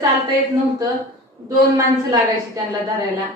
चालता येत नव्हतं, 2 माणसं लागायची त्यांना धरायला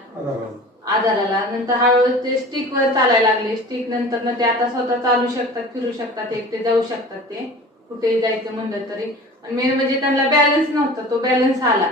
आधाराला. नंतर हळूहळू ते स्टिकवर चालायला लागले. स्टिक नंतर ते आता स्वतः चालू शकतात, फिरू शकतात, एकटे जाऊ शकतात, ते कुठेही जायचं म्हणलं तरी. आणि मेन म्हणजे त्यांना बॅलन्स नव्हता, तो बॅलन्स आला.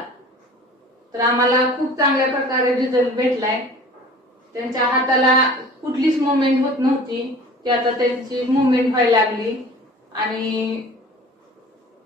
तर आम्हाला खूप चांगल्या प्रकारे रिझल्ट भेटलाय. त्यांच्या हाताला कुठलीच मुवमेंट होत नव्हती, ती आता त्यांची मुवमेंट व्हायला लागली. आणि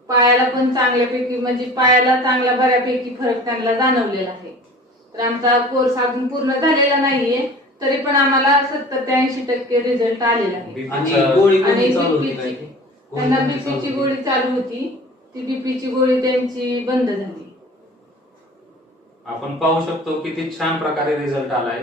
पायाला पण चांगल्यापैकी, म्हणजे पायाला चांगला बऱ्यापैकी फरक त्यांना जाणवलेला आहे. तर आमचा कोर्स अजून पूर्ण झालेला नाहीये, तरी पण आम्हाला 70 ते 80% रिझल्ट आलेला आहे. आणि त्यांना बीपीची गोळी चालू होती, ती बीपीची गोळी त्यांची बंद झाली. आपण पाहू शकतो किती छान प्रकारे रिझल्ट आलाय.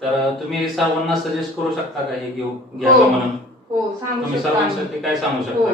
तर तुम्ही सर्वांना सजेस्ट करू शकता का हे घ्यावं म्हणून? हो, सांगू तुम्ही शकता. सर्वांसाठी काय सांगू शकता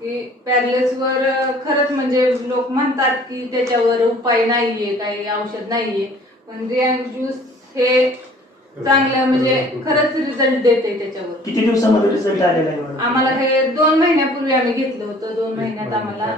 की पॅरालिसिस वर खरंच म्हणजे लोक म्हणतात की त्याच्यावर उपाय नाहीये, काही औषध नाहीये, पण रियांश ज्यूस हे चांगलं म्हणजे खरंच रिझल्ट देते त्याच्यावर. किती दिवसामध्ये रिझल्ट आलेला आहे? आम्हाला हे 2 महिन्यापूर्वी आम्ही घेतलं होतं. 2 महिन्यात आम्हाला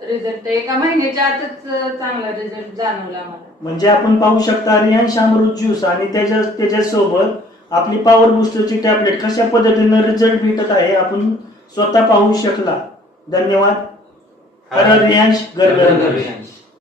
रिझल्ट, 1 महिन्याच्या आतच चांगला रिझल्ट जाणवला आम्हाला. म्हणजे आपण पाहू शकता रियांश अमृत ज्यूस आणि त्याच्यासोबत आपली पॉवर बुस्टरची टॅबलेट कशा पद्धतीने रिझल्ट भेटत आहे आपण स्वतः पाहू शकला. धन्यवाद. रियांश, घर घर.